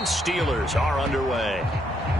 and Steelers are underway.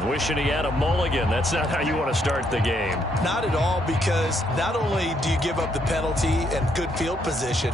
Wishing he had a mulligan. That's not how you want to start the game. Not at all, because not only do you give up the penalty and good field position,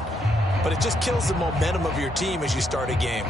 but it just kills the momentum of your team as you start a game.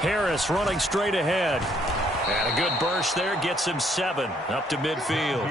Harris running straight ahead. And a good burst there gets him 7 up to midfield.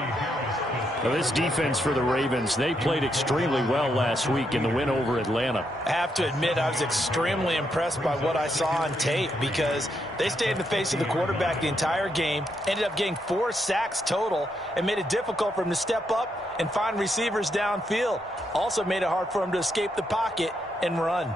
Well, this defense for the Ravens, they played extremely well last week in the win over Atlanta. I have to admit, I was extremely impressed by what I saw on tape, because they stayed in the face of the quarterback the entire game, ended up getting 4 sacks total, and made it difficult for him to step up and find receivers downfield. Also made it hard for him to escape the pocket and run.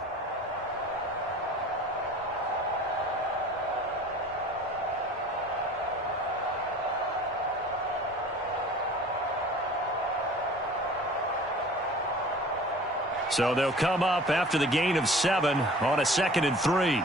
So they'll come up after the gain of 7 on a 2nd and 3.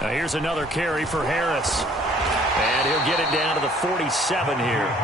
Now here's another carry for Harris. And he'll get it down to the 47 here.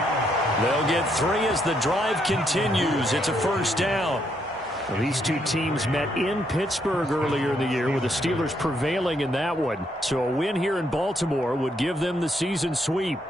They'll get 3 as the drive continues. It's a first down. Well, these two teams met in Pittsburgh earlier in the year, with the Steelers prevailing in that one. So a win here in Baltimore would give them the season sweep.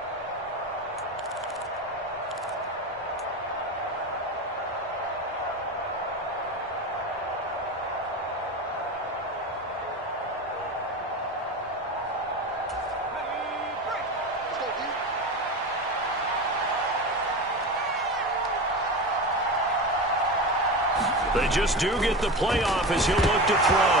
They just do get the playoff as he'll look to throw.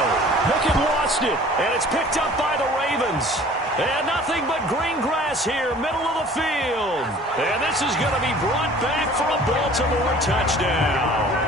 Pickett lost it, and it's picked up by the Ravens. And nothing but green grass here, middle of the field. And this is going to be brought back for a Baltimore touchdown.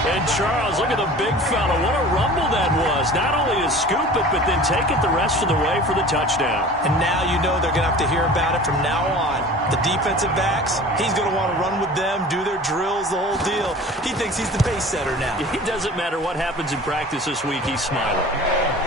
And Charles, look at the big fella. What a rumble that was. Not only to scoop it, but then take it the rest of the way for the touchdown. And now you know they're going to have to hear about it from now on. The defensive backs, he's going to want to run with them, do their drills, the whole deal. He thinks he's the pace setter now. It doesn't matter what happens in practice this week, he's smiling.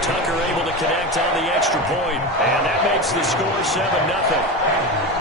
Tucker able to connect on the extra point, and that makes the score 7-0.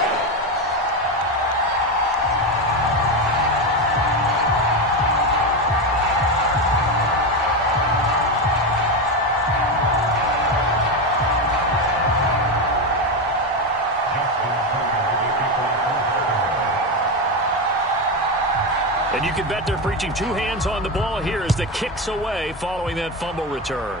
And you can bet they're preaching 2 hands on the ball here as the kick's away following that fumble return.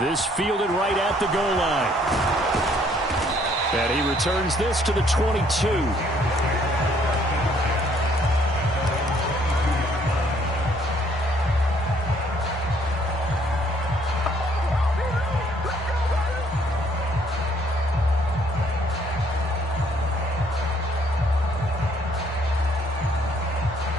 This fielded right at the goal line. And he returns this to the 22.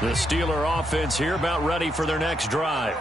The Steeler offense here about ready for their next drive.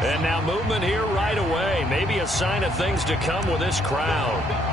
And now movement here right away. Maybe a sign of things to come with this crowd.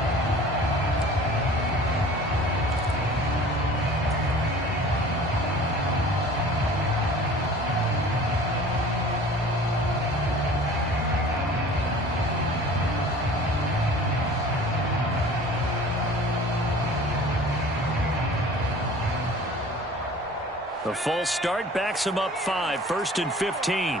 The false start backs him up 5, 1st and 15.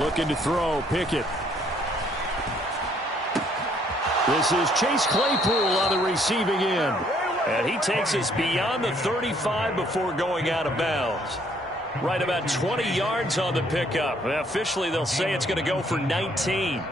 Looking to throw, Pickett. This is Chase Claypool on the receiving end. And he takes us beyond the 35 before going out of bounds. Right about 20 yards on the pickup. Officially, they'll say it's going to go for 19.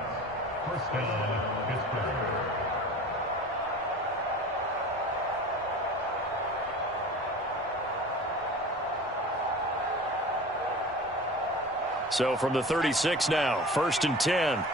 So from the 36 now, 1st and 10.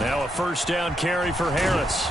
Now a first down carry for Harris.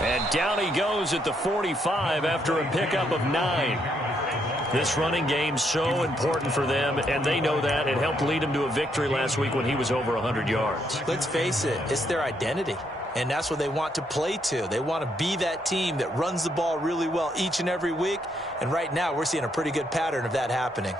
And down he goes at the 45 after a pickup of 9. This running game's so important for them, and they know that. It helped lead them to a victory last week when he was over 100 yards. Let's face it, it's their identity, and that's what they want to play to. They want to be that team that runs the ball really well each and every week, and right now we're seeing a pretty good pattern of that happening.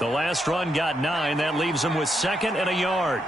The last run got 9. That leaves them with 2nd and a yard.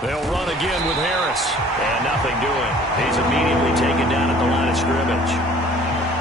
They'll run again with Harris. And nothing doing. He's immediately taken down at the line of scrimmage.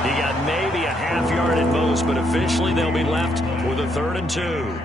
He got maybe a half yard at most, but officially they'll be left with a 3rd and 2.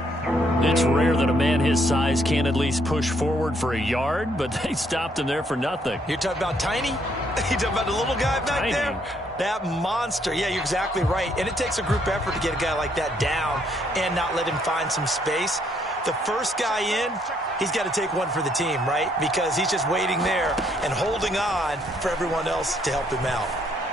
It's rare that a man his size can't at least push forward for a yard, but they stopped him there for nothing. You're talking about Tiny? You're talking about the little guy back there? That monster. Yeah, you're exactly right. And it takes a group effort to get a guy like that down and not let him find some space. The first guy in, he's got to take one for the team, right? Because he's just waiting there and holding on for everyone else to help him out.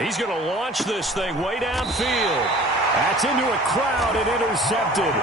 He's going to launch this thing way downfield. That's into a crowd and intercepted.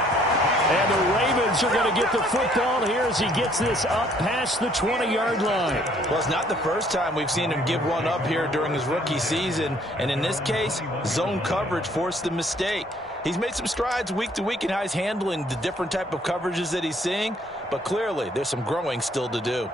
And the Ravens are going to get the football here as he gets this up past the 20-yard line. Well, it's not the first time we've seen him give one up here during his rookie season. And in this case, zone coverage forced the mistake. He's made some strides week to week in how he's handling the different type of coverages that he's seeing. But clearly, there's some growing still to do.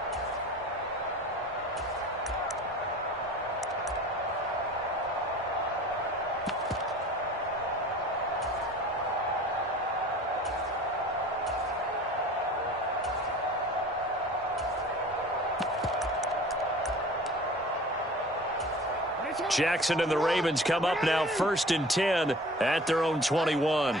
Jackson and the Ravens come up now 1st and 10 at their own 21.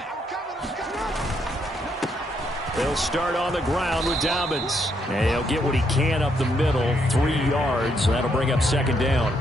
They'll start on the ground with Dobbins. And he'll get what he can up the middle, 3 yards. That'll bring up 2nd down.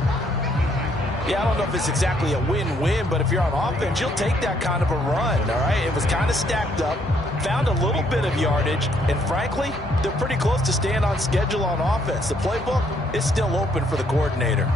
Yeah, I don't know if it's exactly a win-win, but if you're on offense, you'll take that kind of a run, all right? It was kind of stacked up, found a little bit of yardage, and frankly, they're pretty close to staying on schedule on offense. The playbook is still open for the coordinator.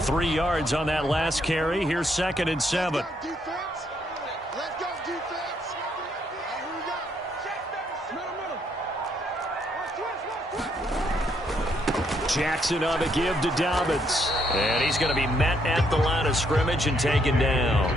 Three yards on that last carry. Here's 2nd and 7. Let's go, defense. Here we go. Jackson on the give to Dobbins. And he's going to be met at the line of scrimmage and taken down.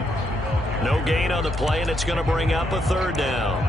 No gain on the play, and it's going to bring up a 3rd down.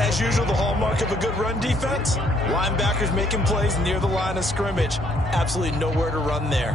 As usual, the hallmark of a good run defense, linebackers making plays near the line of scrimmage. Absolutely nowhere to run there.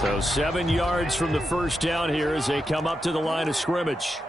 So 7 yards from the first down here as they come up to the line of scrimmage.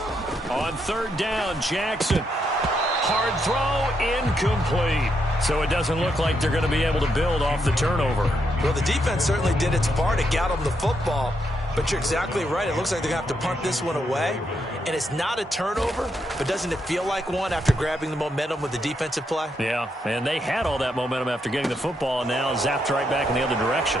On 3rd down, Jackson. Hard throw, incomplete. So it doesn't look like they're going to be able to build off the turnover. Well, the defense certainly did its part. It got them the football. But you're exactly right. It looks like they're going to have to punt this one away. And it's not a turnover, but doesn't it feel like one after grabbing the momentum with the defensive play? Yeah, and they had all that momentum after getting the football and now zapped right back in the other direction.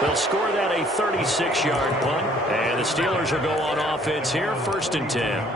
They'll score that a 36-yard punt. And the Steelers will go on offense here, 1st and 10.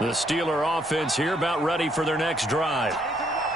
The Steeler offense here about ready for their next drive.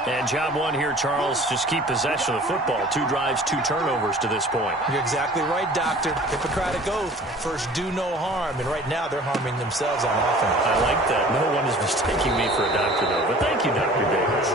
And job one here, Charles, just keep possession of the football. 2 drives, 2 turnovers to this point. You're exactly right, Doctor. Hippocratic oath. First, do no harm. And right now, they're harming themselves on offense. I like that. No one is mistaking me for a doctor, though. But thank you, Dr. Davis.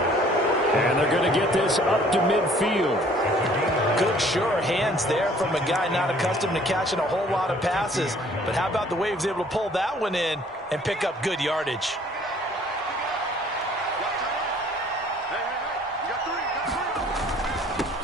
And they're going to get this up to midfield. Good, sure hands there from a guy not accustomed to catching a whole lot of passes. But how about the way he was able to pull that one in and pick up good yardage?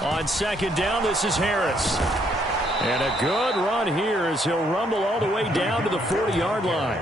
On 2nd down, this is Harris. And a good run here as he'll rumble all the way down to the 40-yard line.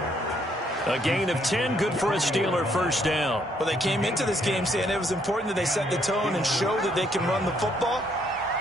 A gain of 10, good for a Steeler first down. Well, they came into this game saying it was important that they set the tone and show that they can run the football.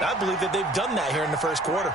I believe that they've done that here in the first quarter.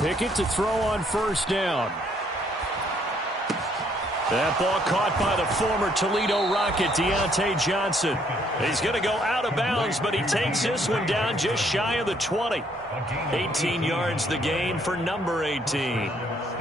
Pickett to throw on first down. That ball caught by the former Toledo Rocket, Deontay Johnson. He's going to go out of bounds, but he takes this one down just shy of the 20. 18 yards the gain for number 18.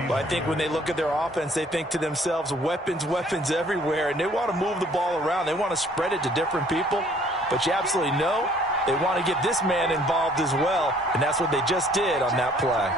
Well, I think when they look at their offense, they think to themselves, weapons, weapons everywhere, and they want to move the ball around. They want to spread it to different people, but you absolutely know they want to get this man involved as well, and that's what they just did on that play.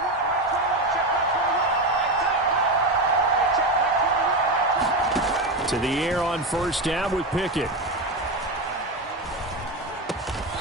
To the air on first down with Pickett.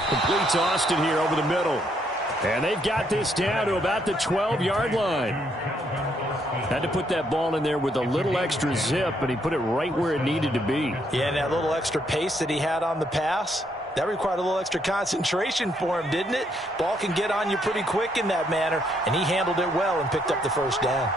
Complete to Austin here over the middle. And they've got this down to about the 12-yard line. Had to put that ball in there with a little extra zip, but he put it right where it needed to be. Yeah, and that little extra pace that he had on the pass, that required a little extra concentration for him, didn't it? Ball can get on you pretty quick in that manner, and he handled it well and picked up the first down.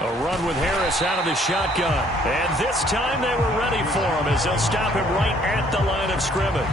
A run with Harris out of the shotgun. And this time they were ready for him as they'll stop him right at the line of scrimmage.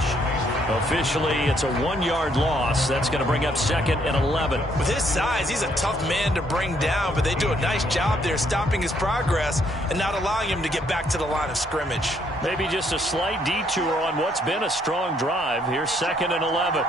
Officially, it's a 1-yard loss. That's going to bring up 2nd and 11. With his size, he's a tough man to bring down, but they do a nice job there stopping his progress and not allowing him to get back to the line of scrimmage. Maybe just a slight detour on what's been a strong drive. Here's 2nd and 11.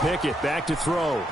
Pickett back to throw.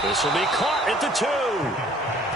This will be caught at the 2.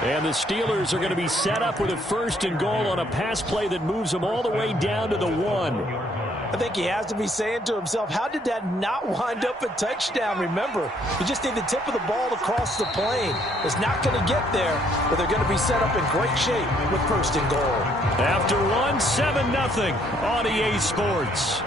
And the Steelers are going to be set up with a 1st and goal on a pass play that moves them all the way down to the 1. I think he has to be saying to himself, how did that not wind up a touchdown? Remember, you just need the tip of the ball to cross the plane. It's not going to get there, but they're going to be set up in great shape with 1st and goal. After 1, 7-0 on EA Sports.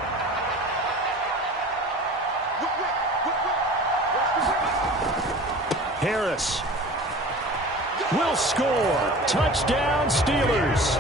Harris will score. Touchdown, Steelers.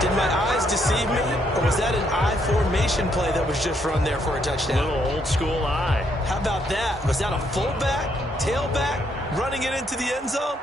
Did my eyes deceive me, or was that an I formation play that was just run there for a touchdown? A little old school eye. How about that? Was that a fullback, tailback, running it into the end zone?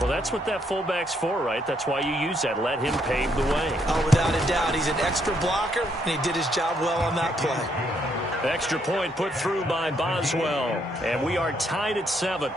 Well, that's what that fullback's for, right? That's why you use that. Let him pave the way. Oh, without a doubt. He's an extra blocker, and he did his job well on that play. Extra point put through by Boswell, and we are tied at 7.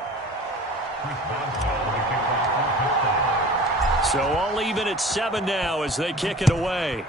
So all even at 7 now as they kick it away.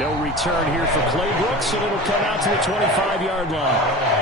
No return here for Clay Brooks, and it'll come out to the 25-yard line.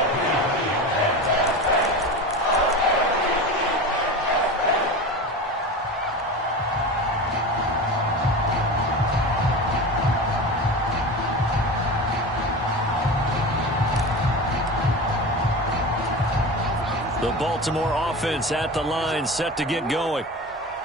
The Baltimore offense at the line, set to get going.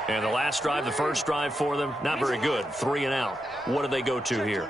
And the last drive, the first drive for them, not very good. 3 and out. What do they go to here?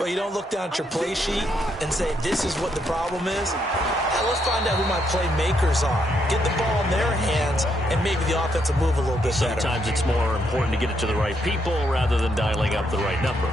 Well, you don't look down at your play sheet and say, this is what the problem is. Now, let's find out who my playmakers are. Get the ball in their hands, and maybe the offense will move a little bit better. Sometimes it's more important to get it to the right people rather than dialing up the right number.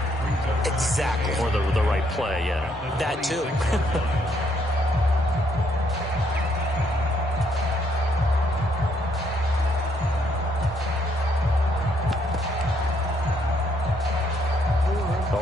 Exactly. Or the right play, yeah. That too.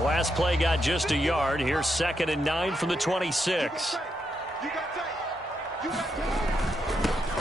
Last play got just a yard. Here's 2nd and 9 from the 26.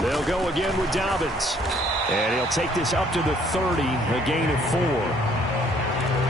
They'll go again with Dobbins. And he'll take this up to the 30, a gain of 4.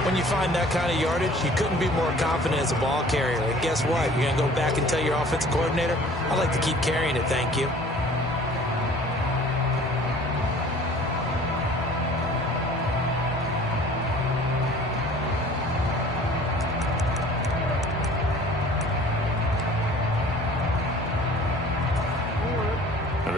When you find that kind of yardage, you couldn't be more confident as a ball carrier. And guess what? You're going to go back and tell your offensive coordinator, I'd like to keep carrying it, thank you.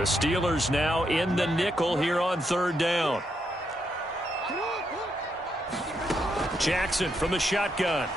The Steelers now in the nickel here on 3rd down. Jackson from the shotgun.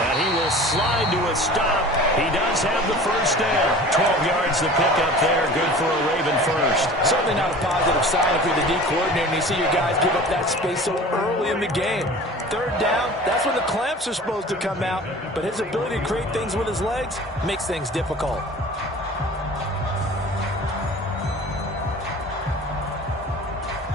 And he will slide to a stop. He does have the first down. 12 yards yards, the pickup there. Good for a Raven first. Certainly not a positive sign if you're the D coordinator and you see your guys give up that space so early in the game. Third down, that's when the clamps are supposed to come out, but his ability to create things with his legs makes things difficult.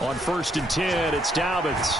On 1st and 10, it's Dobbins.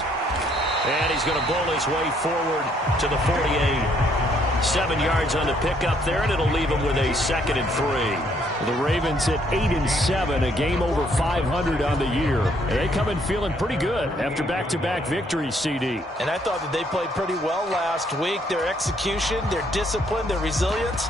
And he's going to bowl his way forward to the 48. 7 yards on the pickup there, and it'll leave him with a 2nd and 3. The Ravens at 8-7, a game over 500 on the year. And they come in feeling pretty good after back-to-back victories, CD. And I thought that they played pretty well last week. Their execution, their discipline, their resilience,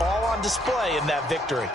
all on display in that victory.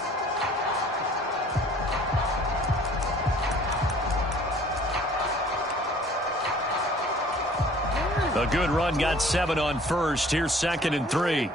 A good run, got 7 on 1st. Here's 2nd and 3.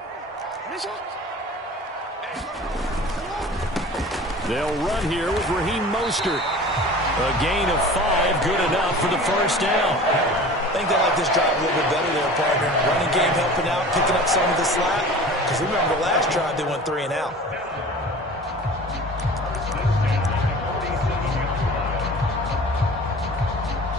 They'll run here with Raheem Mostert. A gain of 5, good enough for the first down. I think they like this drive a little bit better there, partner. Running game helping out, picking up some of the slack. Because remember, last drive they went 3 and out.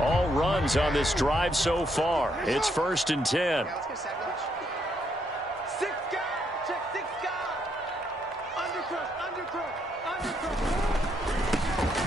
All runs on this drive so far. It's 1st and 10.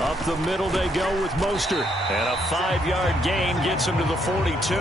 Up the middle they go with Mostert. And a 5-yard gain gets him to the 42.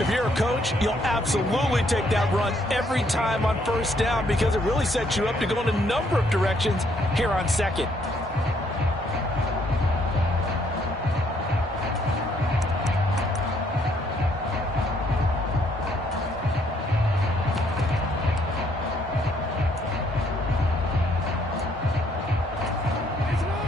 If you're a coach, you'll absolutely take that run every time on 1st down because it really sets you up to go in a number of directions here on 2nd.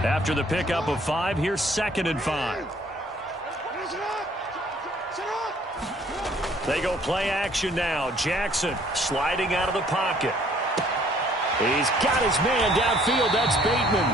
After the pickup of 5, here's 2nd and 5. They go play action now. Jackson sliding out of the pocket. He's got his man downfield. That's Bateman.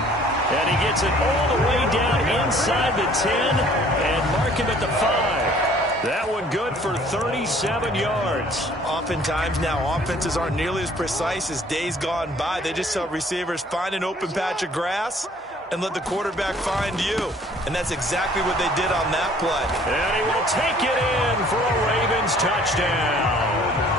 And he gets it all the way down inside the 10 and mark him at the 5. That one good for 37 yards. Oftentimes now, offenses aren't nearly as precise as days gone by. They just help receivers find an open patch of grass and let the quarterback find you. And that's exactly what they did on that play. And he will take it in for a Ravens touchdown.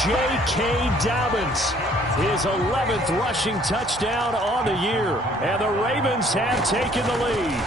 J.K. Dobbins, his 11th rushing touchdown on the year. And the Ravens have taken the lead.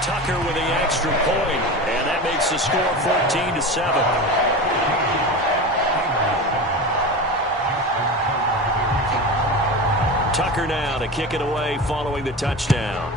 Tucker with the extra point, and that makes the score 14-7. Tucker now to kick it away following the touchdown.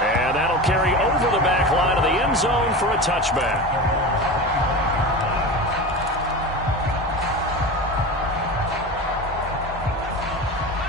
And that'll carry over the back line of the end zone for a touchback.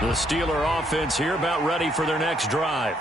The Steeler offense here about ready for their next drive.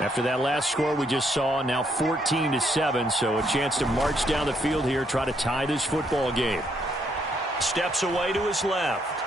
After that last score we just saw, now 14-7, so a chance to march down the field here, try to tie this football game. Steps away to his left.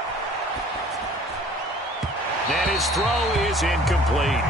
And his throw is incomplete.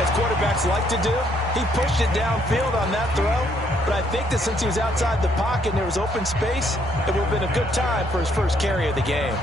As quarterbacks like to do, he pushed it downfield on that throw. But I think that since he was outside the pocket and there was open space, it would have been a good time for his first carry of the game.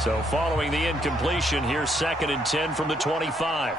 So following the incompletion, here's 2nd and 10 from the 25.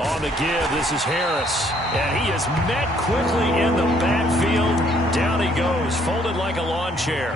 On the give, this is Harris. And he is met quickly in the backfield. Down he goes, folded like a lawn chair.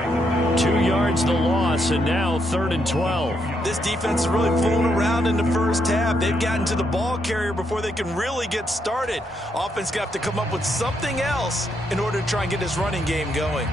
2 yards the loss, and now 3rd and 12. This defense is really fooling around in the first half. They've gotten to the ball carrier before they can really get started. Offense got to come up with something else in order to try and get this running game going.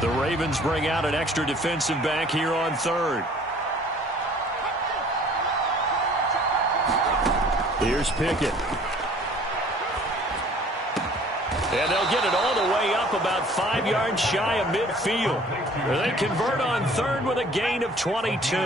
The Ravens bring out an extra defensive back here on 3rd. Here's Pickett. And they'll get it all the way up about 5 yards shy of midfield. They convert on 3rd with a gain of 22.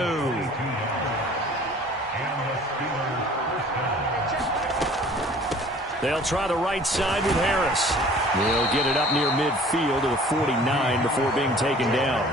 They'll try the right side with Harris. They'll get it up near midfield to the 49 before being taken down.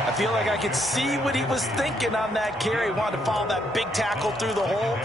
I feel like I could see what he was thinking on that carry. Wanted to follow that big tackle through the hole.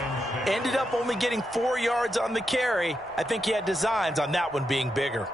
Ended up only getting 4 yards on the carry. I think he had designs on that one being bigger.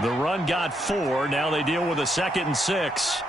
The run got 4. Now they deal with a 2nd and 6.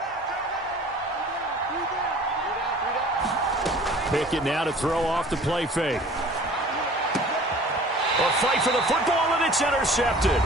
Pickett now to throw off the play fake. A fight for the football, and it's intercepted.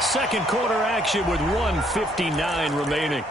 Second quarter action with 1:59 remaining.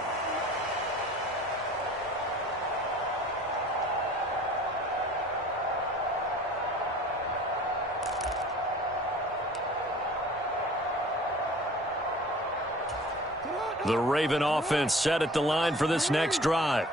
The Raven offense set at the line for this next drive.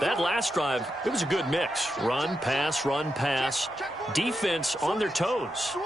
That last drive, it was a good mix. Run, pass, defense on their toes.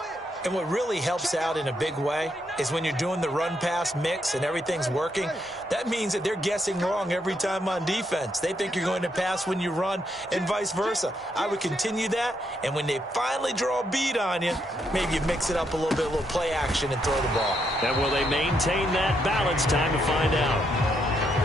And what really helps out in a big way is when you're doing the run-pass mix and everything's working, that means that they're guessing wrong every time on defense. They think you're going to pass when you run and vice versa. I would continue that, and when they finally draw a bead on you, maybe you mix it up a little bit, a little play action and throw the ball. And will they maintain that balance? Time to find out.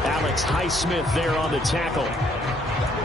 Alex Highsmith there on the tackle.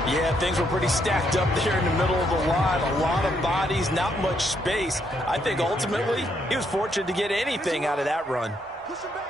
Yeah, things were pretty stacked up there in the middle of the line. A lot of bodies, not much space. I think ultimately he was fortunate to get anything out of that run. Push him back.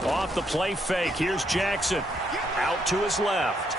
13. Off the play fake. Here's Jackson. Out to his left.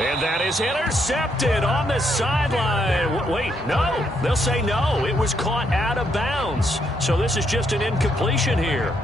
And that is intercepted on the sideline. Wait, no. They'll say no. It was caught out of bounds. So this is just an incompletion here.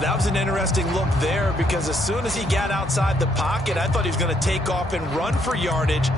That was an interesting look there because as soon as he got outside the pocket, I thought he was going to take off and run for yardage.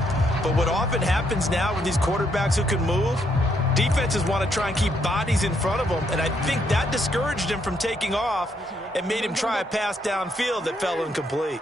But what often happens now with these quarterbacks who can move, defenses want to try and keep bodies in front of them. And I think that discouraged him from taking off and made him try a pass downfield that fell incomplete.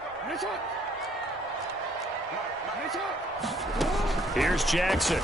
Here's Jackson.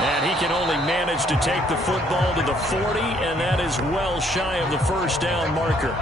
And he can only manage to take the football to the 40, and that is well shy of the first down marker.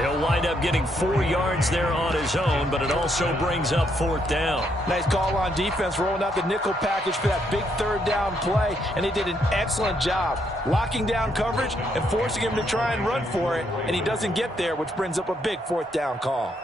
He'll wind up getting 4 yards there on his own, but it also brings up 4th down. Nice call on defense, rolling out the nickel package for that big 3rd down play, and they did an excellent job locking down coverage and forcing him to try and run for it, and he doesn't get there, which brings up a big 4th down call.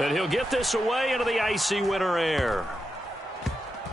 And he'll get this away into the icy winter air.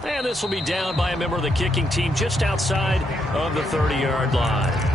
And this will be down by a member of the kicking team just outside of the 30-yard line.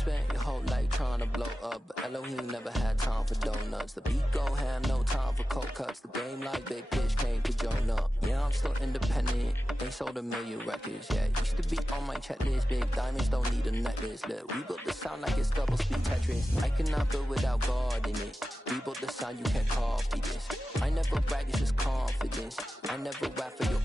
spent your whole life trying to blow up, but Elohim never had time for donuts. The beat go ham, no time for cold cuts. The game like Big Pitch came to join up. Yeah, I'm still independent, ain't sold a million records yet. Used to be on my checklist, big diamonds don't need a necklace. Look, we built the sound like it's double speed Tetris. I cannot build without God in it. We built the sound, you can't copy this. I never brag, it's just confidence. I never rap for your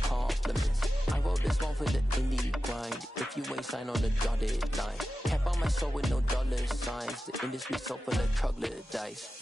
compliments. I wrote this one for the indie grind. If you ain't signed on the dotted line, can't buy my soul with no dollar signs. The industry so full of troglodytes.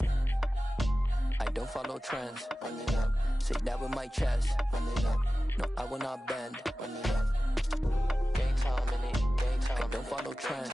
I don't follow trends. Run it up. Say that with my chest. Run it up. No, I will not bend. Run it up. Gang time in it. Gang time. I don't follow trends.